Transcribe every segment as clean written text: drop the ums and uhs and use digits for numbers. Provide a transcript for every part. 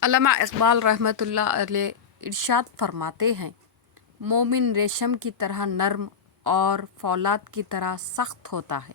علامہ اقبال رحمۃ اللہ علیہ ارشاد فرماتے ہیں، مومن ریشم کی طرح نرم اور فولاد کی طرح سخت ہوتا ہے۔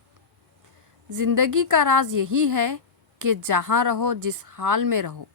زندگی کا راز یہی ہے کہ جہاں رہو، جس حال میں رہو،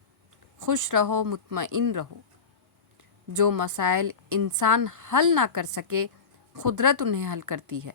خوش رہو، مطمئن رہو۔ جو مسائل انسان حل نہ کر سکے، قدرت انہیں حل کرتی ہے۔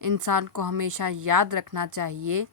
انسان کو ہمیشہ یاد رکھنا چاہیے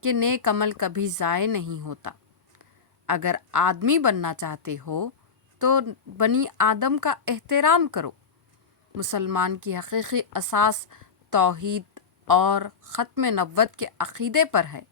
کہ نیک عمل کبھی ضائع نہیں ہوتا۔ اگر آدمی بننا چاہتے ہو تو بنی آدم کا احترام کرو۔ مسلمان کی حقیقی اساس توحید اور ختم نبوت کے عقیدے پر ہے۔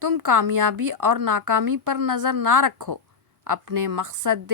تم کامیابی اور ناکامی پر نظر نہ رکھو، اپنے مقصد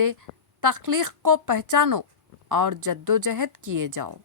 تخلیق کو پہچانو اور جدوجہد کیے جاؤ۔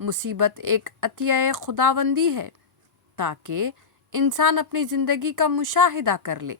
مصیبت ایک عطیہ خداوندی ہے تاکہ انسان اپنی زندگی کا مشاہدہ کر لے۔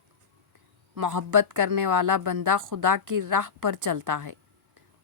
محبت کرنے والا بندہ خدا کی راہ پر چلتا ہے،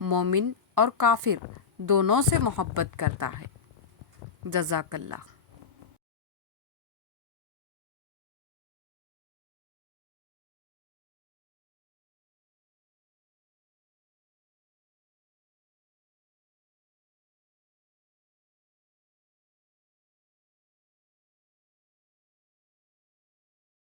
مومن اور کافر دونوں سے محبت کرتا ہے۔ جزاک اللہ۔